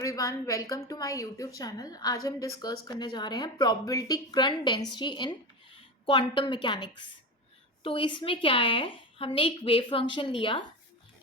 Everyone, welcome to my YouTube channel. आज हम discuss करने जा रहे हैं probability current density in quantum mechanics. तो इसमें क्या है, हमने एक वेव फंक्शन लिया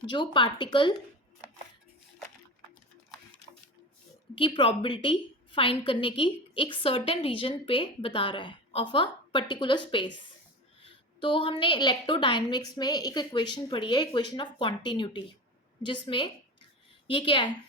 जो पार्टिकल की प्रोबेबिलिटी फाइंड करने की एक सर्टेन रीजन पे बता रहा है ऑफ अ पर्टिकुलर स्पेस। तो हमने इलेक्ट्रोडायनेमिक्स में एक इक्वेशन पढ़ी है, इक्वेशन ऑफ कॉन्टिन्यूटी, जिसमें ये क्या है,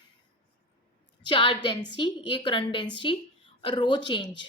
चार्ज डेंसिटी, ये करंट डेंसिटी और रो चेंज,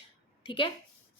ठीक है,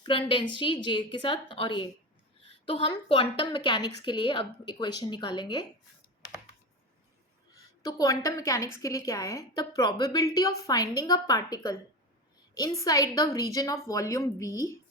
करंट डेंसिटी जे के साथ। और ये तो हम क्वांटम मैकेनिक्स के लिए अब इक्वेशन निकालेंगे। तो क्वांटम मैकेनिक्स के लिए क्या है, the probability of finding a particle inside the region of volume V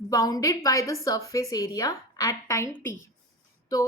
bounded by the surface area at time T. तो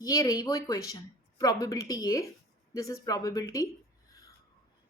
ये रही वो इक्वेशन, प्रोबेबिलिटी ये, दिस इज प्रोबेबिलिटी।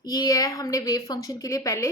ये है, हमने वेव फंक्शन के लिए पहले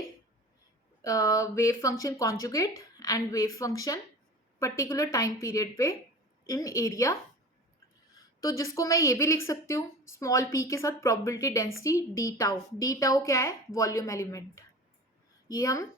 wave function conjugate and wave function particular time period पे इन एरिया। तो जिसको मैं ये भी लिख सकती हूँ स्मॉल p के साथ probability density D tau. D tau क्या है, वॉल्यूम एलिमेंट। ये हम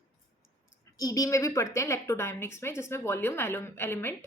ईडी में भी पढ़ते हैं इलेक्ट्रोडायनेमिक्स में, जिसमें वॉल्यूम एलिमेंट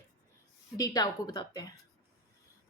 डी टाउ को बताते हैं।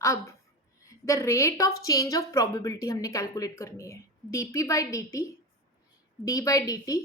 अब the rate of change of probability हमने कैलकुलेट करनी है, dp by D T, D by D T,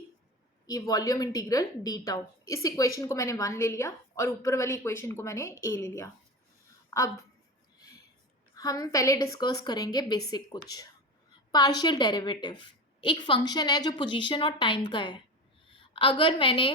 ये वॉल्यूम इंटीग्रल डी टाउ। इस इक्वेशन को मैंने 1 ले लिया और ऊपर वाली इक्वेशन को मैंने a ले लिया। अब हम पहले डिस्कस करेंगे बेसिक कुछ पार्शियल डेरिवेटिव। एक फंक्शन है जो पोजीशन और टाइम का है। अगर मैंने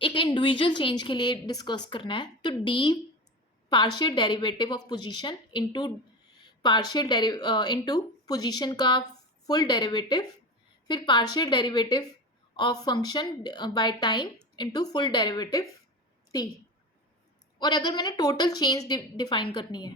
एक इंडिविजुअल चेंज के लिए डिस्कस करना है तो d partial derivative of position into into position का फुल डेरिवेटिव, फिर partial derivative of function by time into full derivative t। और अगर मैंने टोटल चेंज डिफाइन करनी है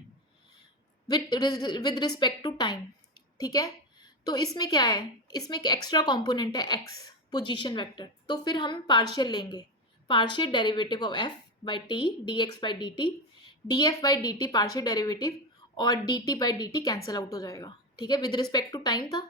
विद रिस्पेक्ट टू टाइम, ठीक है, तो इसमें क्या है, इसमें एक एक्स्ट्रा कंपोनेंट है x, पोजीशन वेक्टर। तो फिर हम पार्शियल लेंगे, partial derivative of f by T D X by D T, D F by D T partial derivative, और D T by D T cancel out हो जाएगा, ठीक है, विद रिस्पेक्ट टू टाइम था।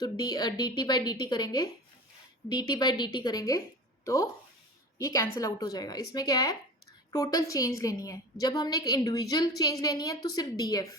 तो D T by D T करेंगे, D T by D T करेंगे तो ये कैंसिल आउट हो जाएगा। इसमें क्या है, टोटल चेंज लेनी है। जब हमने एक इंडिविजुअल चेंज लेनी है तो सिर्फ डी एफ,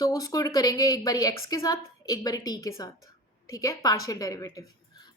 तो उसको करेंगे एक बारी x के साथ, एक बारी t के साथ, ठीक है, पार्शियल डेरिवेटिव।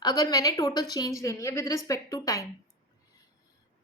अगर मैंने टोटल चेंज लेनी है विद रिस्पेक्ट टू टाइम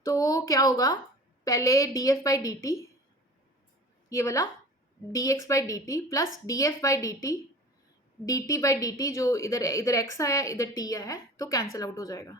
तो क्या होगा, पहले D F by D T, ये वाला D X by D t plus D F by D T by D T, जो इधर x आया इधर t आया है तो कैंसिल आउट हो जाएगा।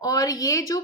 और ये जो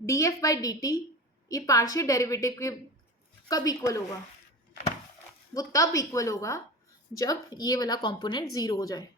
D F by D T, ये पार्शियल डेरिवेटिव के कब इक्वल होगा, वो तब इक्वल होगा जब ये वाला कंपोनेंट 0 हो जाए,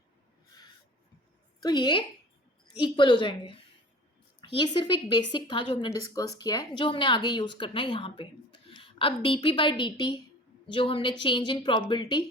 तो ये इक्वल हो जाएंगे। ये सिर्फ एक बेसिक था जो हमने डिस्कस किया है, जो हमने आगे यूज करना है यहाँ पे। अब dp बाई डी टी, जो हमने change in probability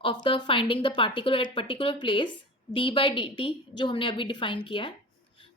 of the finding the particular at particular place, d by D T जो हमने अभी डिफाइन किया है।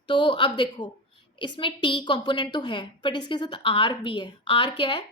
तो अब देखो, इसमें t कंपोनेंट तो है बट इसके साथ r भी है। r क्या है,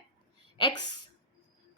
x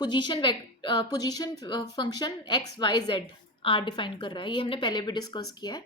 position function x y z r define कर रहा है, ये हमने पहले भी डिस्कस किया है।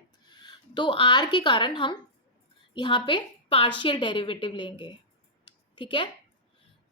तो आर के कारण हम यहाँ पे पार्शियल डेरिवेटिव लेंगे, ठीक है।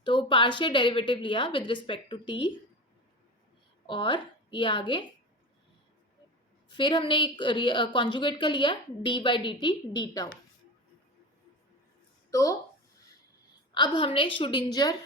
तो पार्शियल डेरिवेटिव लिया विद रिस्पेक्ट टू टी, और ये आगे फिर हमने एक कॉन्जुगेट का लिया D by D T D tau. तो अब हमने शुडिंजर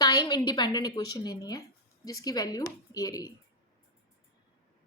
टाइम इंडिपेंडेंट इक्वेशन लेनी है जिसकी वैल्यू ये रही।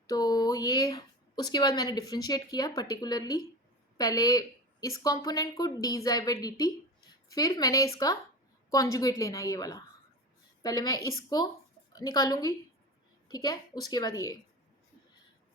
तो ये उसके बाद मैंने डिफ्रेंशिएट किया पर्टिकुलरली, पहले इस कंपोनेंट को डी जाई बाई डी टी, फिर मैंने इसका कॉन्जुगेट लेना है ये वाला, पहले मैं इसको निकालूंगी, ठीक है, उसके बाद ये।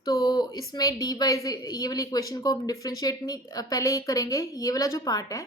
तो इसमें डी बाई ये वाली इक्वेशन को हम डिफ्रेंशिएट नहीं पहले ये करेंगे, ये वाला जो पार्ट है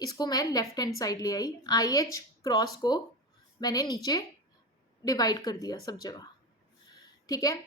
इसको मैं लेफ्ट हैंड साइड ले आई, आई एच क्रॉस को मैंने नीचे डिवाइड कर दिया सब जगह, ठीक है।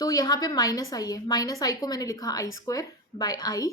तो यहाँ पे माइनस आई है, माइनस आई को मैंने लिखा I square by I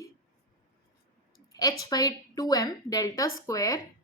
H by 2m delta square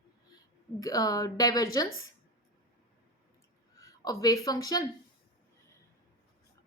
divergence of wave function,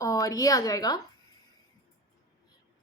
और ये आ जाएगा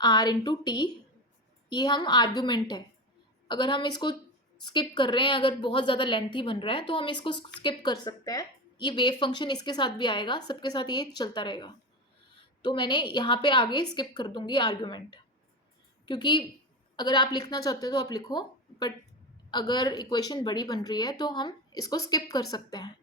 आर इंटू टी, ये हम आर्ग्यूमेंट है। अगर हम इसको स्किप कर रहे हैं, अगर बहुत ज़्यादा लेंथी बन रहा है तो हम इसको स्किप कर सकते हैं। ये वेव फंक्शन इसके साथ भी आएगा, सबके साथ ये चलता रहेगा। तो मैंने यहाँ पे आगे स्किप कर दूंगी आर्ग्यूमेंट, क्योंकि अगर आप लिखना चाहते हो तो आप लिखो, बट अगर इक्वेशन बड़ी बन रही है तो हम इसको स्किप कर सकते हैं।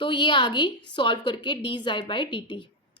तो ये आ गई सॉल्व करके डी जाई by D T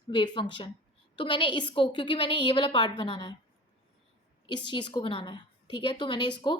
wave function. तो मैंने इसको, क्योंकि मैंने ये वाला पार्ट बनाना है, इस चीज़ को बनाना है, ठीक है, तो मैंने इसको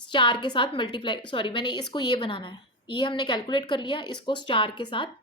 स्टार के साथ मल्टीप्लाई, सॉरी, मैंने इसको ये बनाना है, ये हमने कैलकुलेट कर लिया, इसको स्टार के साथ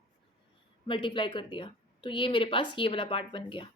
मल्टीप्लाई कर दिया, तो ये मेरे पास ये वाला पार्ट बन गया।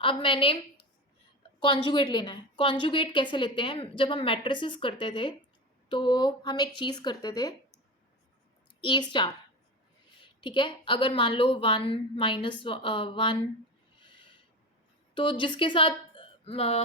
अब मैंने कॉन्जुगेट लेना है। कॉन्जुगेट कैसे लेते हैं? जब हम मैट्रिसेस करते थे तो हम एक चीज़ करते थे, ए स्टार, ठीक है, अगर मान लो 1 - 1, तो जिसके साथ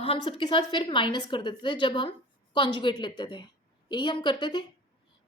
हम सबके साथ फिर माइनस कर देते थे जब हम कॉन्जुगेट लेते थे, यही हम करते थे।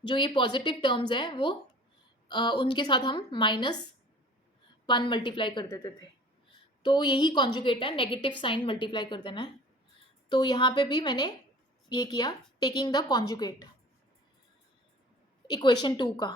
जो ये पॉजिटिव टर्म्स हैं वो उनके साथ हम -1 मल्टीप्लाई कर देते थे, तो यही कॉन्जुगेट है, नेगेटिव साइन मल्टीप्लाई कर देना है। तो यहाँ पे भी मैंने ये किया, टेकिंग द कॉन्जुगेट इक्वेशन 2 का,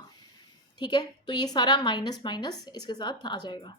ठीक है, तो ये सारा माइनस माइनस इसके साथ आ जाएगा।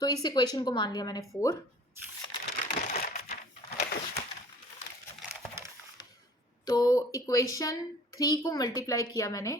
तो इस इक्वेशन को मान लिया मैंने 4। तो इक्वेशन 3 को मल्टीप्लाई किया मैंने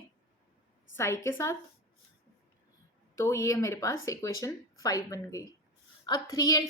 साई के साथ, तो ये मेरे पास इक्वेशन 5 बन गई। अब 3 एंड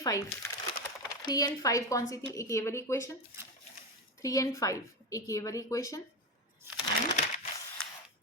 5 कौन सी थी? एक ये वाली इक्वेशन, 3 एंड 5 एक ये वाली equation, and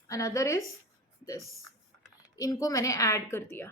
another is this. इनको मैंने ऐड कर दिया।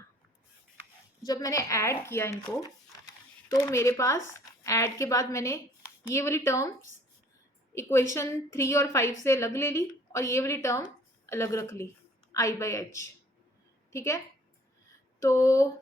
जब मैंने ऐड किया इनको, तो मेरे पास ऐड के बाद मैंने ये वाली टर्म्स इक्वेशन 3 और 5 से अलग ले ली और ये वाली टर्म अलग रख ली, I/H, ठीक है। तो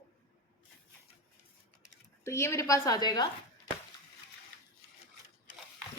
ये मेरे पास आ जाएगा,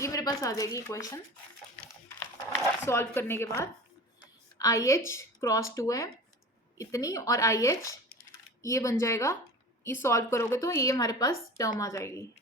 ये मेरे पास आ जाएगी इक्वेशन सॉल्व करने के बाद। IH क्रॉस 2m इतनी, और IH ये बन जाएगा, ये सॉल्व करोगे तो ये हमारे पास टर्म आ जाएगी।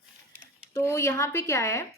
तो यहाँ पे क्या है,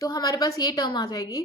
तो हमारे पास ये टर्म आ जाएगी।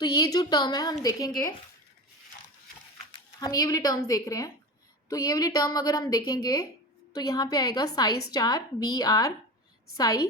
तो ये जो टर्म है हम देखेंगे, हम ये वाली टर्म्स देख रहे हैं, तो ये वाली टर्म अगर हम देखेंगे तो यहाँ पे आएगा Sai star VR Sai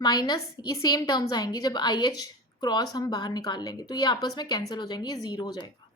minus, ये सेम टर्म्स आएंगी जब IH क्रॉस हम बाहर निकाल लेंगे, तो ये आपस में कैंसिल हो जाएंगे, ये 0 हो जाएगा।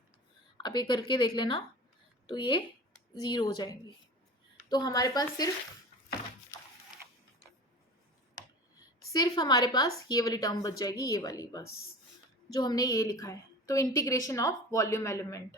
आप ये करके देख लेना, तो ये 0 हो जाएंगे। तो हमारे पास सिर्फ हमारे पास ये वाली टर्म बच जाएगी, ये वाली बस, जो हमने ये लिखा है। तो इंटीग्रेशन ऑफ वॉल्यूम एलिमेंट।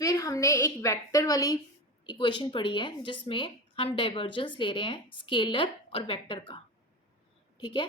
फिर हमने एक वेक्टर वाली इक्वेशन पढ़ी है जिसमें हम डाइवर्जेंस ले रहे हैं स्केलर और वेक्टर का, ठीक है।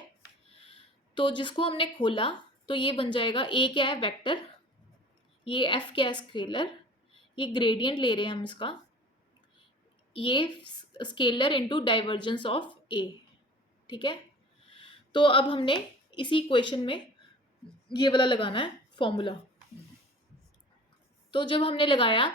तो जिसको हमने खोला तो ये बन जाएगा, ए क्या है? वेक्टर, ये एफ क्या है? स्केलर, ये ग्रेडियंट ले रहे हैं हम इसका, ये स्केलर इनटू डाइवर्जेंस ऑफ ए, ठीक है। तो अब हमने इसी इक्वेशन में ये वाला लगाना है फॉर्मूला। तो जब हमने लगाया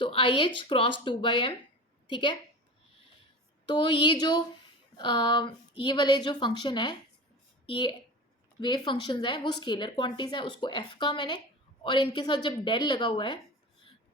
तो IH क्रॉस 2/m, ठीक है। तो ये जो ये वाले जो फंक्शन है, ये वेव फंक्शंस हैं, वो स्केलर क्वांटिटीज हैं, उसको f का मैंने, और इनके साथ जब डेल लगा हुआ है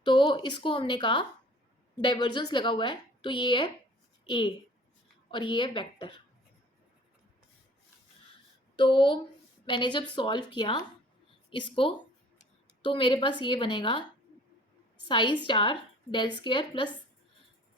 तो इसको हमने कहा डाइवर्जेंस लगा हुआ है, तो ये है a और ये है वेक्टर। तो मैंने जब सॉल्व किया इसको, तो मेरे पास ये बनेगा psi star del square plus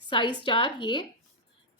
psi star, ये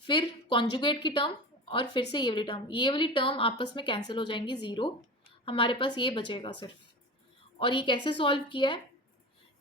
फिर कॉन्जुगेट की टर्म और फिर से ये वाली टर्म आपस में कैंसिल हो जाएंगी, 0, हमारे पास ये बचेगा सिर्फ। और ये कैसे सॉल्व किया है?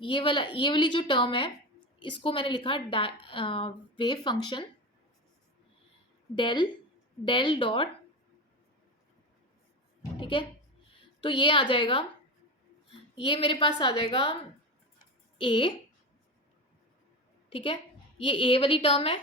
ये वाली जो टर्म है इसको मैंने लिखा वेव फंक्शन डेल डॉट, ठीक है। तो ये आ जाएगा, ये मेरे पास आ जाएगा a, ठीक है, ये a वाली टर्म है,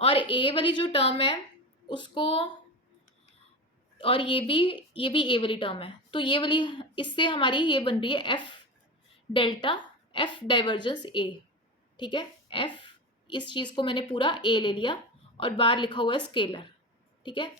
और a वाली जो टर्म है उसको, और ये भी a वाली टर्म है, तो ये वाली, इससे हमारी ये बन रही है f delta f divergence a, ठीक है, एफ, इस चीज़ को मैंने पूरा ए ले लिया और बाहर लिखा हुआ है स्केलर, ठीक है।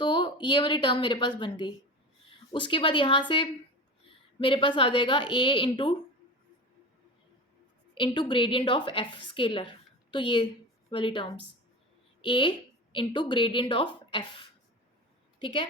तो ये वाली टर्म मेरे पास बन गई। उसके बाद यहाँ से मेरे पास आ जाएगा A into gradient of F scalar. तो ये वाली terms A into gradient of F, ठीक है।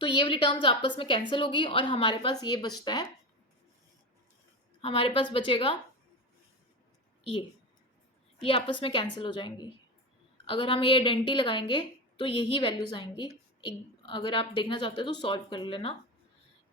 तो ये वाली टर्म्स आपस में कैंसिल होगी और हमारे पास ये बचता है, हमारे पास बचेगा ये आपस में कैंसिल हो जाएंगी। अगर हम ये आइडेंटिटी लगाएंगे तो यही वैल्यूज आएंगी। अगर आप देखना चाहते हो तो सॉल्व कर लेना,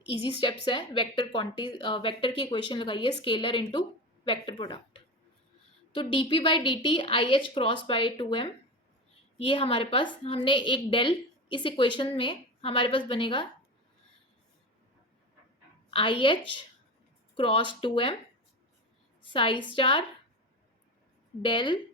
इजी स्टेप्स है। वेक्टर की इक्वेशन लगाइए, स्केलर इनटू वेक्टर प्रोडक्ट। तो dp by D T I h cross by 2m, ये हमारे पास, हमने एक डेल, इस इक्वेशन में हमारे पास बनेगा i h cross 2m psi star del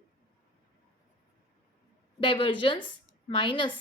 divergence minus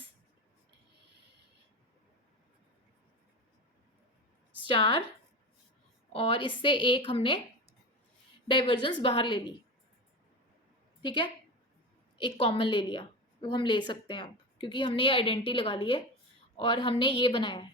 star, और इससे एक हमने डाइवर्जेंस बाहर ले ली, ठीक है, एक कॉमन ले लिया, वो हम ले सकते हैं अब, क्योंकि हमने ये आइडेंटिटी लगा ली है और हमने ये बनाया है,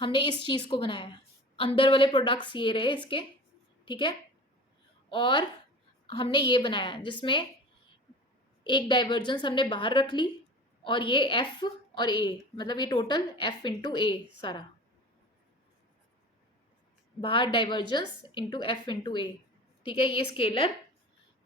हमने इस चीज़ को बनाया है। अंदर वाले प्रोडक्ट्स ये रहे इसके, ठीक है, और हमने ये बनाया है जिसमें एक डाइवर्जेंस हमने बाहर रख ली, और ये एफ और ए, मतलब ये टोटल एफ इंटू ए सारा, बाहर डाइवर्जेंस इंटू एफ इंटू ए, ठीक है। ये स्केलर,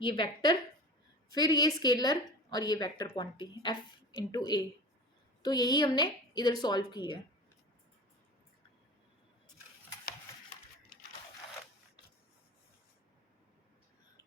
ये वेक्टर, फिर ये स्केलर और ये वेक्टर क्वांटिटी एफ इंटू ए। तो यही हमने इधर सॉल्व की है।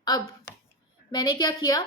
अब मैंने क्या किया,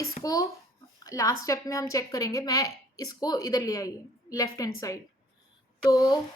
इसको लास्ट स्टेप में हम चेक करेंगे, मैं इसको इधर ले आई लेफ्ट हैंड साइड, तो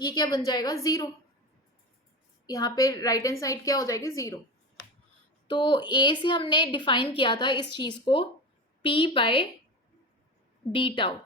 ये क्या बन जाएगा, ज़ीरो। यहाँ पे राइट हैंड साइड क्या हो जाएगी, ज़ीरो। तो ए से हमने डिफाइन किया था इस चीज़ को p by d tau,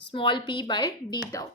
small p by d tau,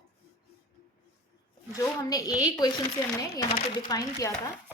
जो हमने ए इक्वेशन से हमने यहाँ पे डिफाइन किया था,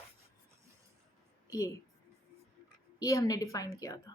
ये हमने डिफाइन किया था,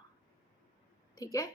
ठीक है।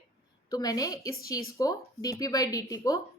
तो मैंने इस चीज़ को dp बाई डी टी को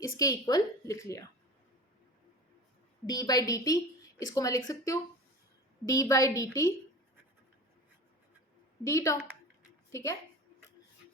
इसके इक्वल लिख लिया, d बाई डी टी, इसको मैं लिख सकती हूँ d by D T D tau, ठीक है।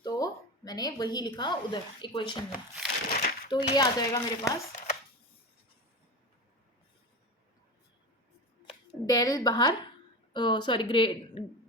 तो मैंने वही लिखा उधर इक्वेशन में, तो ये आ जाएगा मेरे पास डेल बाहर, सॉरी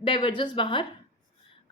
डाइवर्जेंस बाहर,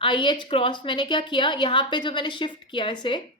आई एच क्रॉस, मैंने क्या किया यहाँ पे, जो मैंने शिफ्ट किया इसे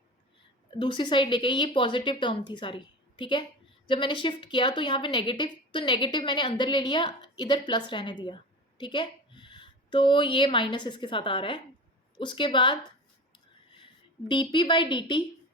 दूसरी साइड लेके, ये पॉजिटिव टर्म थी सारी, ठीक है। जब मैंने शिफ्ट किया तो यहाँ पे नेगेटिव, तो नेगेटिव मैंने अंदर ले लिया, इधर प्लस रहने दिया, ठीक है। तो ये माइनस इसके साथ आ रहा है। उसके बाद dp बाई डी टी,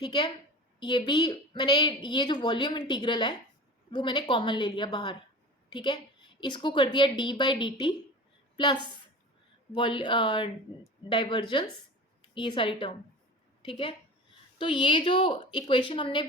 ठीक है, ये भी मैंने, ये जो वॉल्यूम इंटीग्रल है वो मैंने कॉमन ले लिया बाहर, ठीक है। इसको कर दिया d by D t plus divergence, ये सारी टर्म, ठीक है। तो ये जो इक्वेशन हमने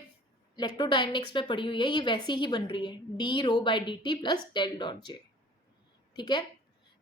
इलेक्ट्रोडायनेमिक्स में पढ़ी हुई है, ये वैसी ही बन रही है, d rho by D t plus del dot J, ठीक है।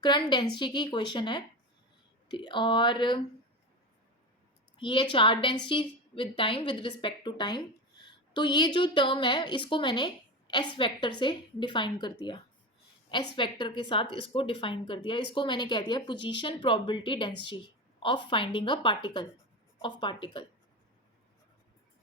करंट डेंसिटी की इक्वेशन है, और ये charge density with time with respect to time. तो ये जो टर्म है इसको मैंने एस वेक्टर से डिफाइन कर दिया, एस वेक्टर के साथ इसको डिफाइन कर दिया, इसको मैंने कह दिया position probability density of finding a particle,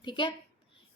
ठीक है।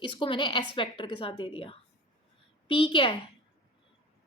इसको मैंने एस वेक्टर के साथ दे दिया। पी क्या है,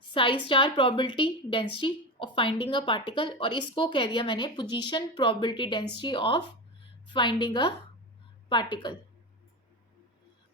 Sai star probability density of finding a particle, और इसको कह दिया मैंने position probability density of finding a particle.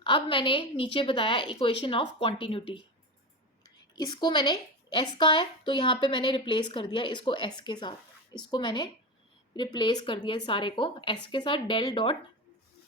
अब मैंने नीचे बताया इक्वेशन ऑफ कॉन्टिन्यूटी, इसको मैंने एस का है तो यहाँ पे मैंने रिप्लेस कर दिया इसको एस के साथ, इसको मैंने रिप्लेस कर दिया सारे को एस के साथ, डेल डॉट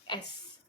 एस।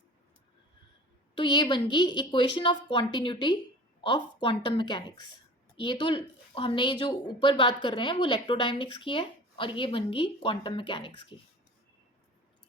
तो ये बन गई equation of continuity of quantum mechanics. ये तो हमने ये जो ऊपर बात कर रहे हैं वो इलेक्ट्रोडायनेमिक्स की है, और ये बन गई क्वांटम मैकेनिक्स की।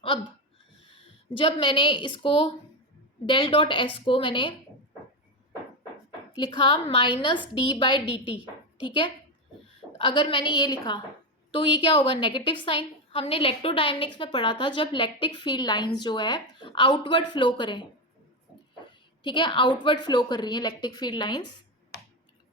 अब जब मैंने इसको डेल डॉट एस को मैंने लिखा minus D by D T, ठीक है, अगर मैंने ये लिखा तो ये क्या होगा, नेगेटिव साइन। हमने इलेक्ट्रोडायनेमिक्स में पढ़ा था जब इलेक्ट्रिक फील्ड लाइंस जो है आउटवर्ड फ्लो करें, ठीक है, आउटवर्ड फ्लो कर रही है इलेक्ट्रिक फील्ड लाइंस,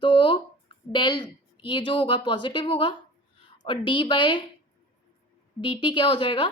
तो डेल ये जो होगा पॉजिटिव होगा और डी बाय डी टी क्या हो जाएगा,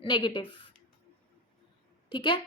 नेगेटिव, ठीक है।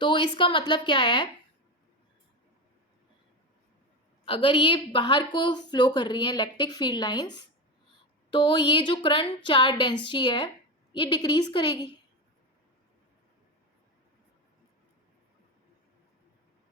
तो इसका मतलब क्या है, अगर ये बाहर को फ्लो कर रही है इलेक्ट्रिक फील्ड लाइंस, तो ये जो करंट चार्ज डेंसिटी है ये डिक्रीज करेगी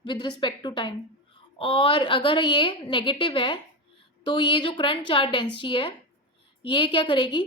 विद रिस्पेक्ट टू टाइम। और अगर ये नेगेटिव है तो ये जो करंट चार्ज डेंसिटी है ये क्या करेगी,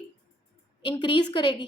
इंक्रीज करेगी।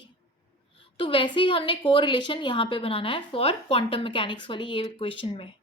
तो वैसे ही हमने कोरिलेशन यहाँ पे बनाना है फॉर क्वांटम मैकेनिक्स वाली ये क्वेश्चन में।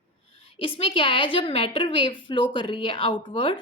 इसमें क्या है, जब मैटर वेव फ्लो कर रही है आउटवर्ड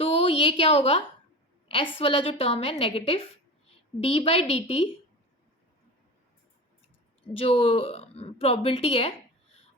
तो ये क्या होगा, एस वाला जो टर्म है negative, D by D T जो प्रोबेबिलिटी है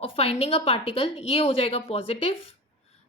ऑफ फाइंडिंग अ पार्टिकल ये हो जाएगा positive.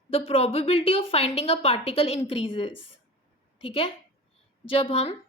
The probability of finding a particle increases, ठीक है। जब हम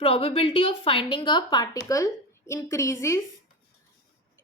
probability of finding a particle increases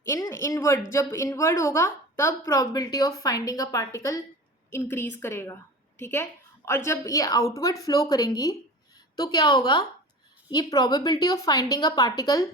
in inward, जब इनवर्ड होगा तब probability of finding a particle increase करेगा, ठीक है। और जब ये आउटवर्ड फ्लो करेंगी तो क्या होगा, ये probability of finding a particle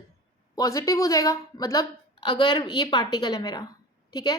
positive हो जाएगा। मतलब अगर ये पार्टिकल है मेरा, ठीक है,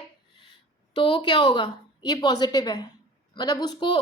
तो क्या होगा, ये पॉजिटिव है, मतलब उसको,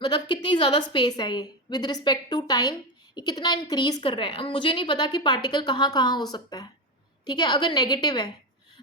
मतलब कितनी ज़्यादा स्पेस है ये विद रिस्पेक्ट टू टाइम, ये कितना इंक्रीज कर रहा है। अब मुझे नहीं पता कि पार्टिकल कहाँ कहाँ हो सकता है, ठीक है। अगर नेगेटिव है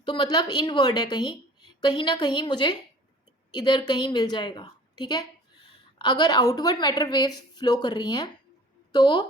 तो मतलब इनवर्ड है, कहीं कहीं ना कहीं मुझे इधर कहीं मिल जाएगा, ठीक है। अगर आउटवर्ड मैटर वेव्स फ्लो कर रही हैं तो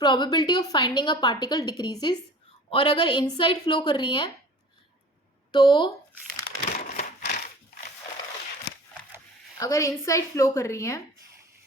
probability of finding a particle decreases, और अगर इनसाइड फ्लो कर रही हैं तो अगर इनसाइड फ्लो कर रही हैं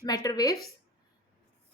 मैटर वेव्स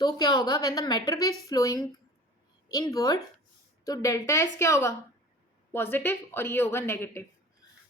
तो क्या होगा, when the matter waves flowing inward तो डेल्टा एस क्या होगा, पॉजिटिव, और ये होगा नेगेटिव।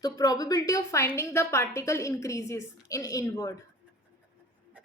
तो probability of finding the particle increases in inward,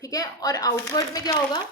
ठीक है। और आउटवर्ड में क्या होगा,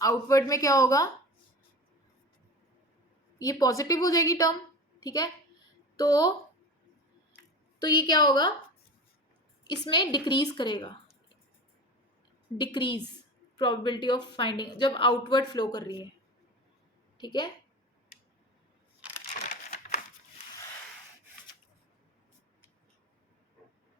आउटवर्ड में क्या होगा, ये पॉजिटिव हो जाएगी टर्म, ठीक है। तो ये क्या होगा, इसमें डिक्रीज करेगा, डिक्रीज प्रोबेबिलिटी ऑफ फाइंडिंग जब आउटवर्ड फ्लो कर रही है, ठीक है।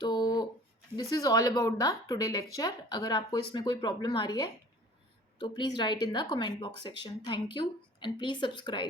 तो this is all about the today lecture. अगर आपको इसमें कोई प्रॉब्लम आ रही है तो please write in the comment box section. Thank you and please subscribe.